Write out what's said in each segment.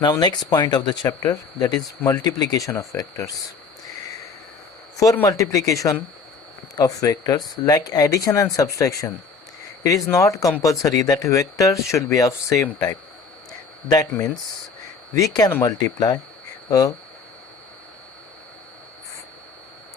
Now next point of the chapter, that is multiplication of vectors. For multiplication of vectors like addition and subtraction, it is not compulsory that vectors should be of same type. That means we can multiply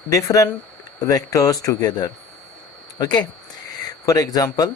different vectors together. Okay, for example,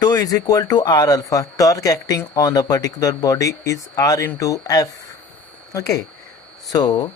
2 is equal to r alpha. Torque acting on the particular body is r into f. Okay, so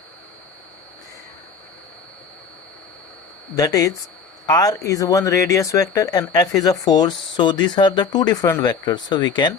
that is r is one radius vector and f is a force. So these are the two different vectors, so we can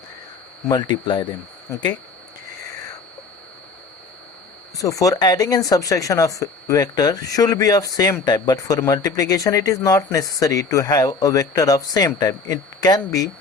multiply them. Okay, so for adding and subtraction of vector should be of same type, but for multiplication it is not necessary to have a vector of same type. It can be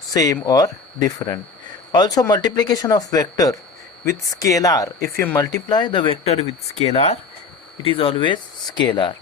same or different. Also, multiplication of vector with scalar, if you multiply the vector with scalar, it is always scalar,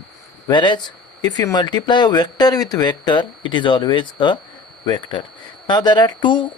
whereas if you multiply a vector with vector, it is always a vector. Now there are two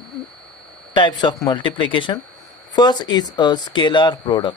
types of multiplication. First is a scalar product.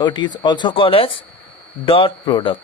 It is also called as dot product.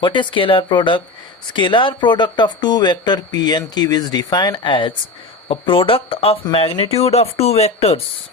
What is scalar product? Scalar product of two vector p and q is defined as a product of magnitude of two vectors.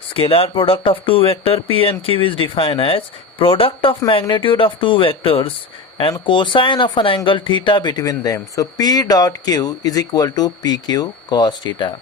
Scalar product of two vector p and q is defined as product of magnitude of two vectors and cosine of an angle theta between them. So p dot q is equal to pq cos theta.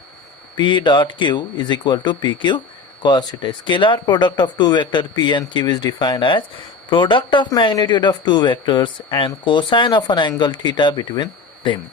P dot q is equal to pq cos theta. Scalar product of two vector p and q is defined as product of magnitude of two vectors and cosine of an angle theta between them.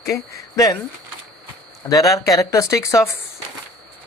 Okay, then there are characteristics of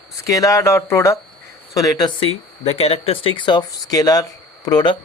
scalar dot product. So let us see the characteristics of scalar product.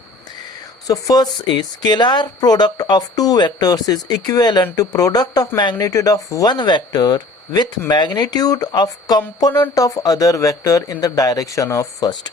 So first is scalar product of two vectors is equivalent to product of magnitude of one vector with magnitude of component of other vector in the direction of first.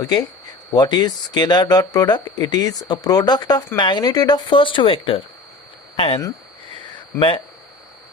Okay, what is scalar dot product? It is a product of magnitude of first vector and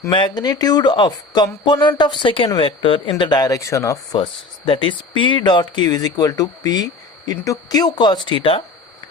magnitude of component of second vector in the direction of first. That is p dot q is equal to p into q cos theta,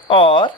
or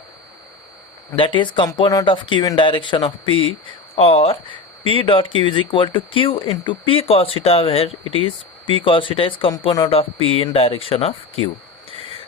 that is component of q in direction of p, or p dot q is equal to q into p cos theta, where it is p cos theta is component of p in direction of q.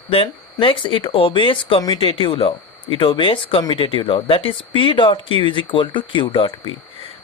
Then next, it obeys commutative law. It obeys commutative law. That is p dot q is equal to q dot p.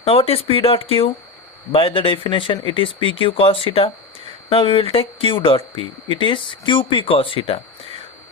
Now what is p dot q? By the definition, it is pq cos theta. Now we will take q dot p. It is qp cos theta.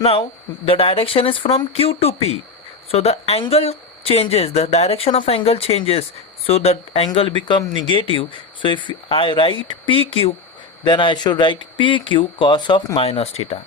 Now the direction is from q to p. So the angle changes, the direction of angle changes. So the angle become negative. So if I write pq, then I should write pq cos of minus theta.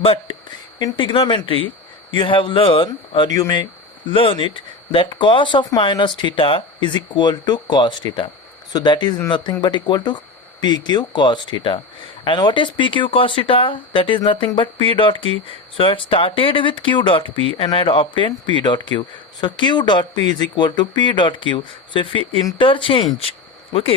But in trigonometry, you have learned, or you may learn it, that cos of minus theta is equal to cos theta. So that is nothing but equal to pq cos theta. And what is pq cos theta? That is nothing but p dot q. So I started with q dot p and I obtained p dot q. So q dot p is equal to p dot q. So if we interchange, okay,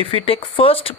if we take first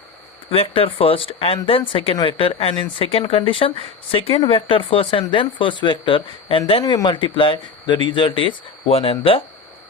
vector first and then second vector, and in second condition second vector first and then first vector, and then we multiply, the result is one and the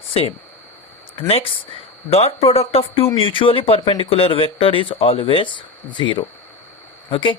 same. Next, dot product of two mutually perpendicular vector is always 0. Okay,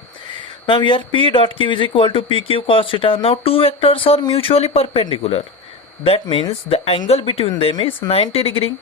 now here p dot q is equal to pq cos theta. Now two vectors are mutually perpendicular. That means the angle between them is 90 degree.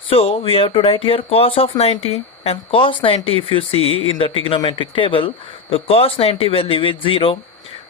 So we have to write here cos of 90, and cos 90, if you see in the trigonometric table, the cos 90 value is 0.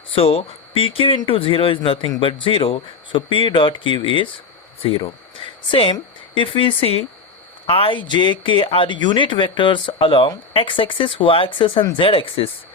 So pq into 0 is nothing but 0. So p dot q is 0. Same, if we see I, j, k are unit vectors along x-axis, y-axis and z-axis,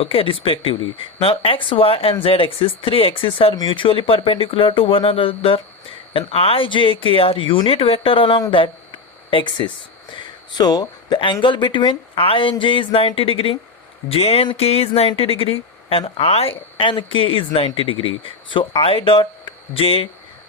okay, respectively. Now x, y and z-axis, three axes are mutually perpendicular to one another, and I, j, k are unit vector along that axis. So the angle between I and j is 90 degree, j and k is 90 degree, and I and k is 90 degree. So I dot j,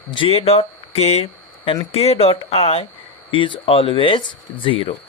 j dot k and k dot I is always 0.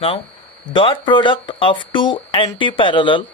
Now dot product of two anti-parallel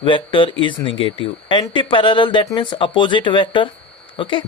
vector is negative. Anti-parallel, that means opposite vector. Okay.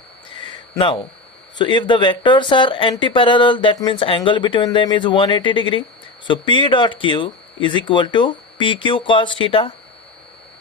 Now, so if the vectors are anti-parallel, that means angle between them is 180 degree. So P dot Q is equal to PQ cos theta.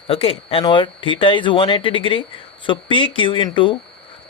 Okay, and what theta is 180 degree. So PQ into,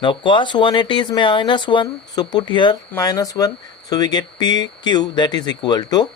now cos 180 is minus 1. So put here minus 1. So we get PQ, that is equal to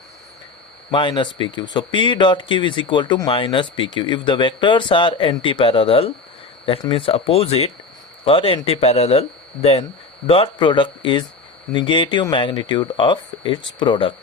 minus PQ. So P dot Q is equal to minus PQ. If the vectors are anti-parallel, that means opposite or anti-parallel, then dot product is negative magnitude of its product.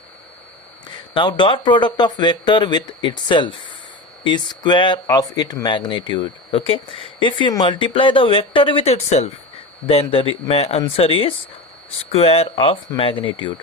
Now dot product of vector with itself is square of its magnitude. Okay, if you multiply the vector with itself, then the answer is square of magnitude.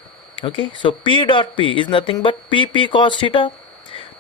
Okay, so P dot P is nothing but PP cos theta.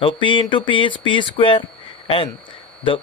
Now P into P is P square, and the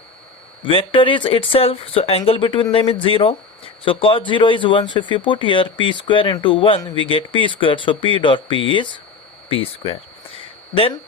vector is itself, so angle between them is 0. So cos 0 is 1. So if you put here P square into 1, we get P square. So P dot P is P square. Then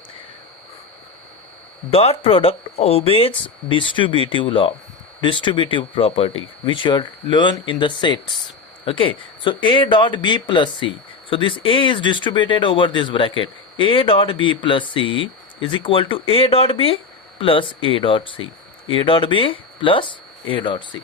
dot product obeys distributive law, distributive property, which you will learn in the sets. Okay, so A dot B plus C. So this A is distributed over this bracket. A dot B plus C is equal to A dot B plus A dot C. A dot B plus A dot C.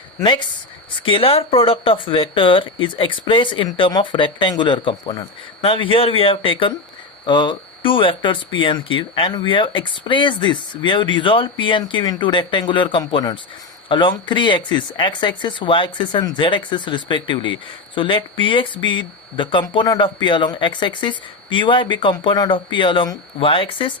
Next, scalar product of vector is expressed in terms of rectangular component. Now here we have taken two vectors P and Q, and we have expressed this. We have resolved P and Q into rectangular components along three axes, x-axis, y-axis and z-axis respectively. So let Px be the component of P along x-axis, Py be component of P along y-axis,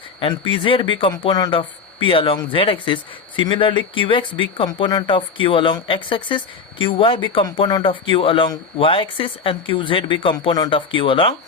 and Pz be component of P along z-axis. Similarly, Qx be component of Q along x-axis, Qy be component of Q along y-axis, and Qz be component of Q along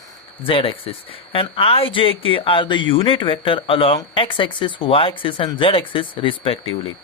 z-axis. And I, j, k are the unit vector along x-axis, y-axis and z-axis respectively.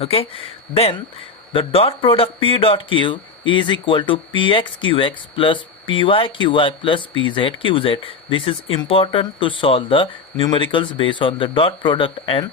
Okay, then the dot product P dot Q is equal to Px Qx plus Py Qy plus Pz Qz. This is important to solve the numericals based on the dot product and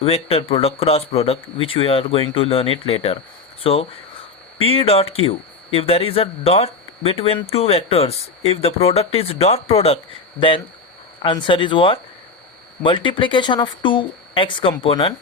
vector product, cross product, which we are going to learn it later. So P dot Q, if there is a dot between two vectors, if the product is dot product, then answer is what? Multiplication of two x component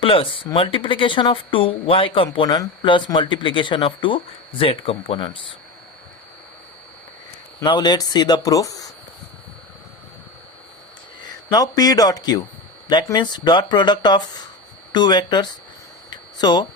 plus multiplication of two y component plus multiplication of two z components. Now let's see the proof. Now P dot Q, that means dot product of two vectors. So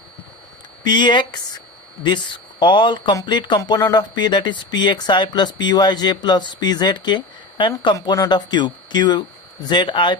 Px, this all complete component of P, that is Pxi plus Pyj plus Pzk, and component of Q, Qzi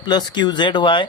plus Qzy,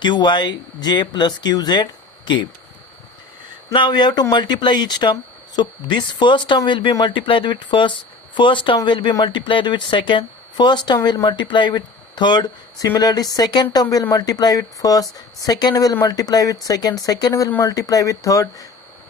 Qyj plus Qzk. Now we have to multiply each term. So this first term will be multiplied with first term will be multiplied with second, first term will multiply with third. Similarly, second term will multiply with first, second will multiply with second, second will multiply with third,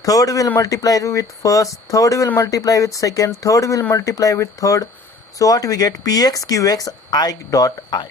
third will multiply with first, third will multiply with second, third will multiply with third. So what we get? Px Qx I dot I,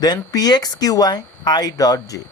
then Px Qy I dot j,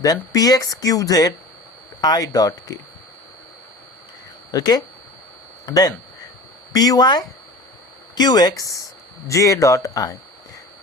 then Px Qz I dot k. Okay, then Py Qx j dot I,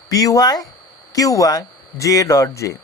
Py Qy j dot j,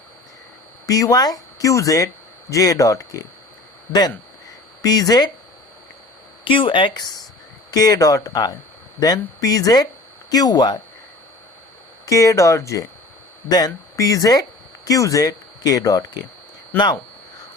Py Qz j dot k, then Pz Qx k dot I, then Pz Qy k dot j, then Pz Qz k dot k. Now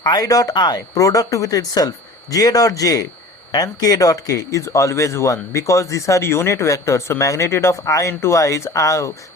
I dot I, product with itself, j dot j and k dot k is always 1, because these are unit vectors. So magnitude of I into I is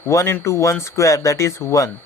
1 into 1 square, that is 1.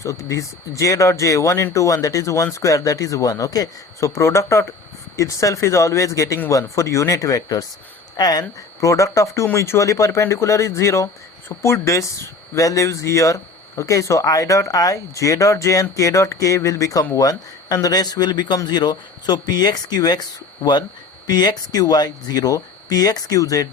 So this j dot j, 1 into 1, that is 1 square, that is 1. Okay, so product of itself is always getting 1 for unit vectors, and product of two mutually perpendicular is 0. So put this values here. Okay, so I dot I, j dot j and k dot k will become 1, and the rest will become 0. So Px Qx 1, Px Qy 0, Px Qz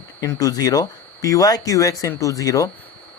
into 0, pyqx into 0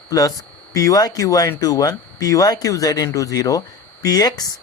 plus pyqy into 1, pyqz into 0, pzqx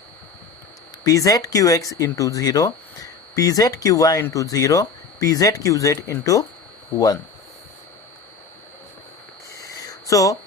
into 0, pzqy into 0, pzqz into 1. So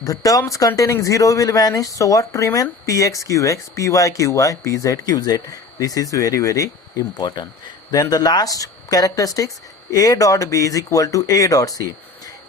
the terms containing 0 will vanish. So what remain? pxqx, pyqy, pzqz. This is very important. Then the last characteristics, a dot b is equal to a dot c,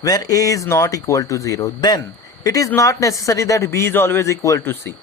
where a is not equal to 0. Then it is not necessary that b is always equal to c.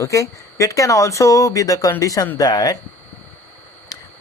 Okay, it can also be the condition that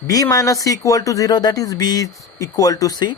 b minus c equal to 0, that is b is equal to c,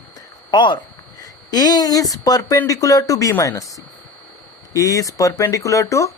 or a is perpendicular to b minus c. A is perpendicular to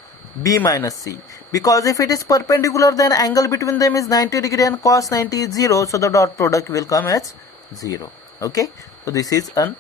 b minus c, because if it is perpendicular, then angle between them is 90 degree and cos 90 is 0, so the dot product will come as 0. Okay, so this is an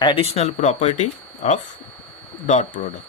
additional property of dot product.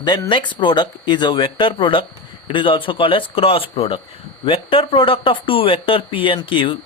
Then next product is a vector product. It is also called as cross product. Vector product of two vector p and q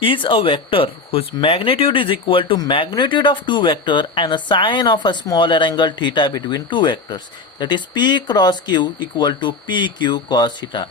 is a vector whose magnitude is equal to magnitude of two vector and a sine of a smaller angle theta between two vectors, that is p cross q equal to pq cos theta.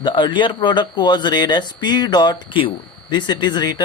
The earlier product was read as p dot q. This it is read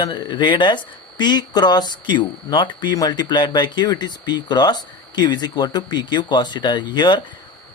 as p cross q, not p multiplied by q. It is p cross q is equal to pq cos theta. Here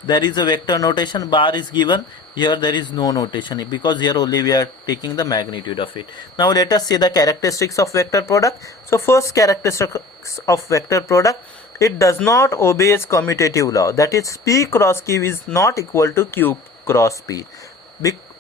there is a vector notation, bar is given. Here there is no notation, because here only we are taking the magnitude of it. Now let us see the characteristics of vector product. So first characteristics of vector product, it does not obey its commutative law, that is p cross q is not equal to q cross p.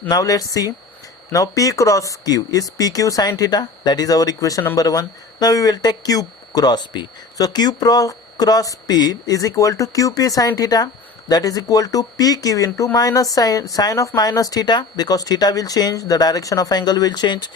Now let's see. Now p cross q is pq sin theta, that is our equation number 1. Now we will take q cross p. So q cross p is equal to qp sin theta, that is equal to pq into minus sine of minus theta, because theta will change, the direction of angle will change,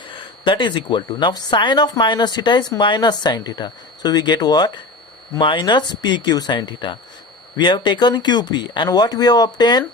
that is equal to, now sine of minus theta is minus sine theta, so we get what? Minus pq sin theta. We have taken qp, and what we have obtained?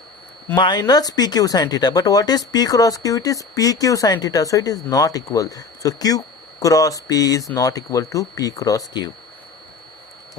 Minus pq sin theta. But what is p cross q? It is pq sin theta, so it is not equal. So q cross p is not equal to p cross q.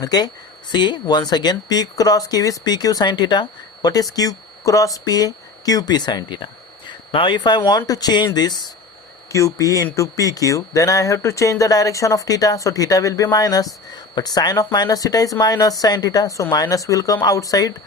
Okay, see once again, p cross q is pq sin theta. What is q cross p? qp sin theta. Now if I want to change this qp into pq, then I have to change the direction of theta, so theta will be minus, but sine of minus theta is minus sin theta, so minus will come outside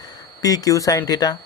pq sin theta.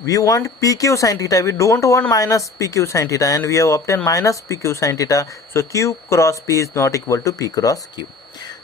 We want pq sin theta, we don't want minus pq sin theta, and we have obtained minus pq sin theta, so q cross p is not equal to p cross q.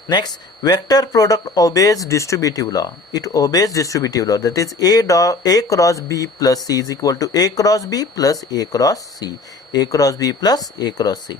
Next, vector product obeys distributive law. It obeys distributive law, that is a cross b plus c is equal to a cross b plus a cross c. A cross b plus a cross c.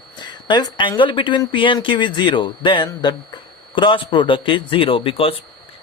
Now if angle between p and q is 0, then the cross product is 0, because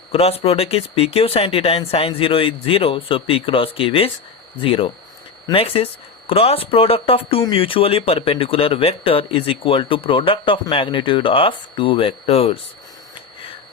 cross product is pq sin theta and sin 0 is 0, so p cross q is 0. Next is cross product of two mutually perpendicular vector is equal to product of magnitude of two vectors.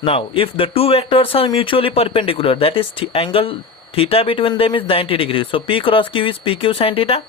Now if the two vectors are mutually perpendicular, that is angle theta between them is 90 degrees, so p cross q is pq sin theta,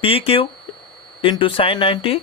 pq into sin 90,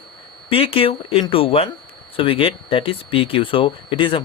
pq into 1, so we get that is pq, so it is a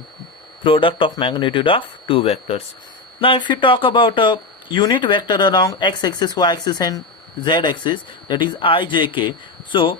product of magnitude of two vectors. Now if you talk about a unit vector along x-axis, y-axis and z-axis, that is I, j, k, so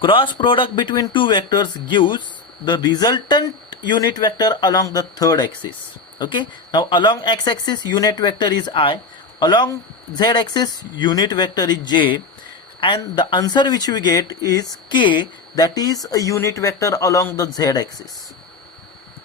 cross product between two vectors gives the resultant unit vector along the third axis. Okay, now along x-axis unit vector is I, along z-axis unit vector is j, and the answer which we get is k, that is a unit vector along the z-axis.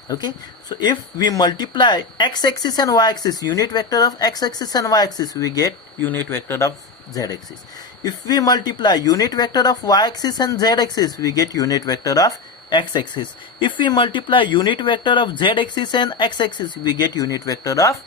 Okay, so if we multiply x-axis and y-axis, unit vector of x-axis and y-axis, we get unit vector of z-axis. If we multiply unit vector of y-axis and z-axis, we get unit vector of x-axis. If we multiply unit vector of z-axis and x-axis, we get unit vector of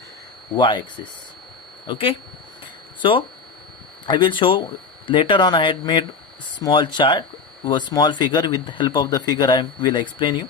y-axis. Okay, so I will show later on. I had made small chart, a small figure. With the help of the figure I will explain you.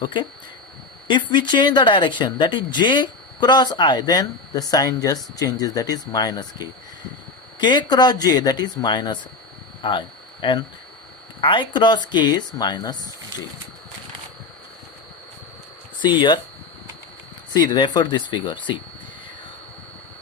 Okay, if we change the direction, that is j cross I, then the sign just changes, that is minus k. K cross j, that is minus I, and I cross k is minus j. See here. See, refer this figure. See,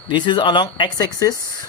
this is along x-axis,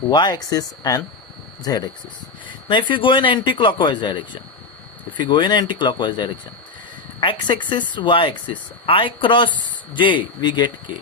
y-axis and z-axis. Now if you go in anti-clockwise direction, x-axis, y-axis, I cross j, we get k.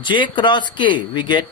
J cross k, we get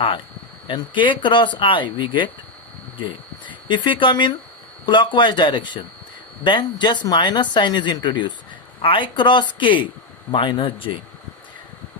I. And k cross I, we get j. If we come in clockwise direction, then just minus sign is introduced. I cross k minus j.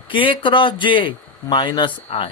K cross j minus I.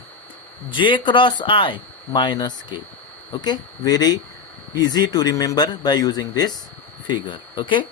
J cross I minus k. Okay, very easy to remember by using this figure. Okay,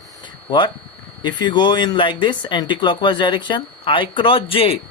what if you go in like this anti-clockwise direction? I cross j,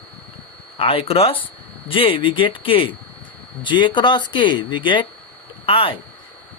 we get k. J cross k, we get I.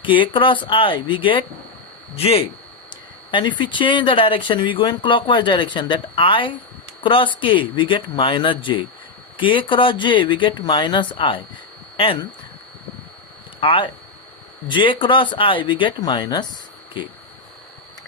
K cross I, we get j. And if we change the direction, we go in clockwise direction, that I cross k, we get minus j. K cross j, we get minus I. And j cross I, we get minus k.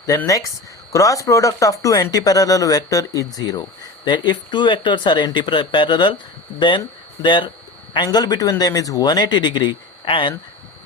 Then next, cross product of two anti-parallel vector is 0. That if two vectors are anti-parallel, then their angle between them is 180 degree. And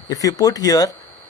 if you put here,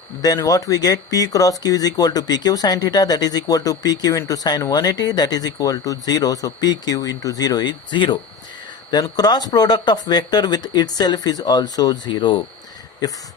then what we get, P cross Q is equal to PQ sin theta, that is equal to PQ into sin 180, that is equal to 0. So PQ into 0 is 0. Then cross product of vector with itself is also 0. If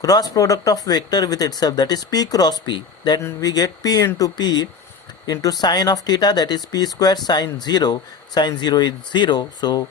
cross product of vector with itself, that is P cross P, then we get P into sin of theta, that is P square sin 0. Sin 0 is 0, so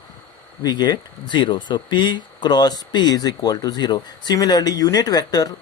we get 0. So P cross P is equal to 0. Similarly, unit vector,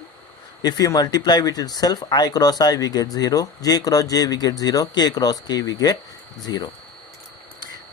if you multiply with itself, I cross I, we get 0. J cross J, we get 0. K cross K, we get 0.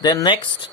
Then next,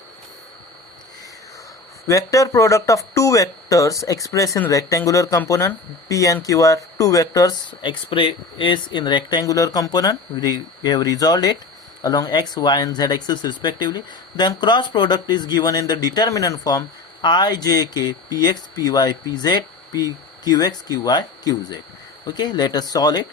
vector product of two vectors expressed in rectangular component. P and Q are two vectors expressed in rectangular component. We have resolved it along x, y and z axis respectively. Then cross product is given in the determinant form I, J, K, Px, Py, Pz, P, Qx, Qy, Qz. Okay, let us solve it.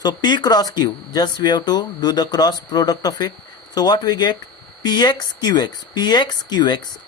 So P cross Q, just we have to do the cross product of it. So what we get, Px, Qx,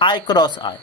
I cross I,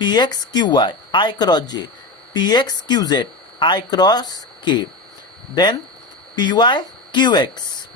Px, Qy, I cross J, Px, Qz, I cross K. Then Py, Qx,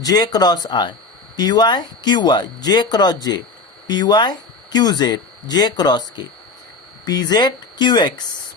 J cross I, Py, Qy, J cross J, Py, Qz, J cross K. Pz, Qx,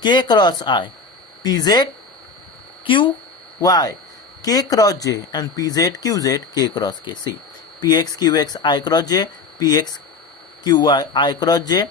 K cross I, Pz, Qy, K cross J, and Pz, Qz, K cross K. See, Px, Qx, I cross J, Px, Qy, I cross J,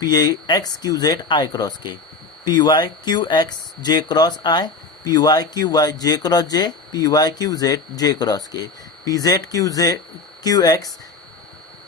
Px, Qz, I cross K. Py, Qx, J cross I, Py, Qy, J cross J, Py, Qz, J cross K. Pz, Qx,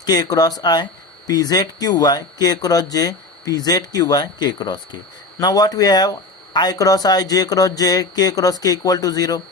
K cross I, Pz, Qy, K cross J, Pz, Qy, K cross K. Now what we have, I cross I, J cross J, K cross K equal to 0.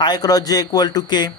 I cross J equal to K,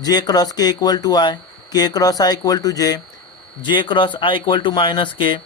J cross K equal to I, K cross I equal to J, J cross I equal to minus K,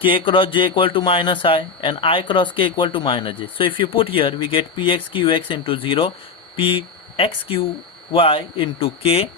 K cross J equal to minus I, and I cross K equal to minus J. So if you put here, we get Px, Qx into 0, Px, Qy into K,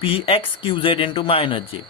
Px, Qz into minus J,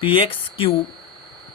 Px,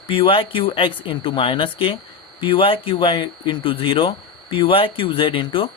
Py, Qx into minus K, Py, Qy into 0, Py, Qz into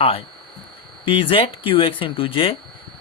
I, Pz, Qx into J,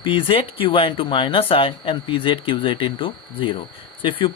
Pz, Qy into minus I, and Pz, Qz into 0. So if you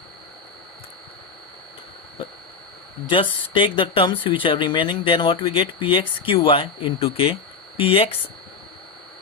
just take the terms which are remaining, then what we get, Px, Qy into K, Px,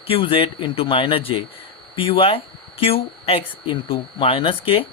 Qz into minus J, Py, Qx into minus K,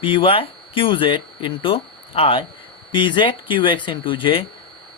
Py, Qz into I, Pz, Qx into J,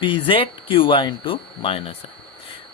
Pz, Qy into minus I.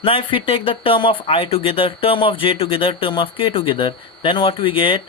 Now if we take the term of I together, term of J together, term of K together, then what we get,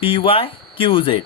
Py, Qz,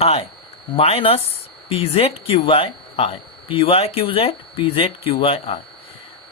I minus Pz, Qy, I, Py, Qz, Pz, Qy, I.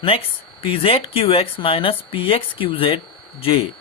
Next, Pz, Qx minus Px, Qz, J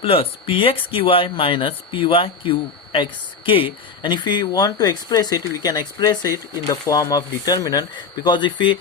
plus pxqy minus pyqxk, and if we want to express it, we can express it in the form of determinant, because if we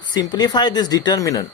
simplify this determinant,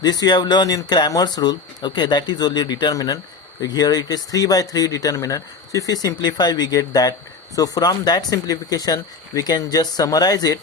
this you have learned in Cramer's rule, okay, that is only determinant. Here it is 3 by 3 determinant. So if we simplify, we get that. So from that simplification, we can just summarize it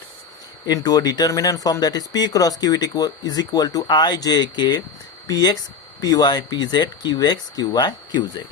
into a determinant form, that is p cross q is equal to I j k px py pz qx qy qz.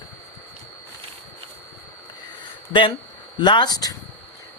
Then last,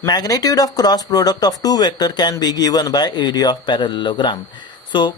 magnitude of cross product of two vector can be given by area of parallelogram. So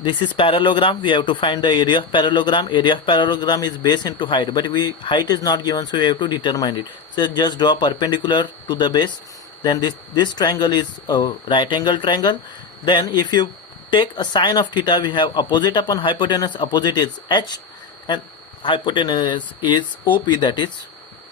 this is parallelogram, we have to find the area of parallelogram. Area of parallelogram is base into height, but height is not given, so we have to determine it. So just draw perpendicular to the base. Then this triangle is a right angle triangle. Then if you take a sine of theta, we have opposite upon hypotenuse. Opposite is h and hypotenuse is OP, that is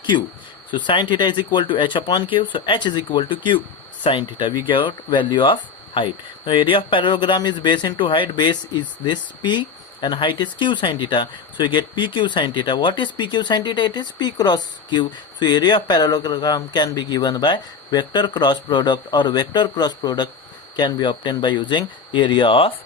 q. So sine theta is equal to h upon q. So h is equal to q sine theta. We get value of height. Now area of parallelogram is base into height. Base is this p and height is q sine theta. So we get pq sine theta. What is pq sine theta? It is p cross q. So area of parallelogram can be given by vector cross product, or vector cross product can be obtained by using area of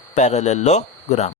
parallelogram.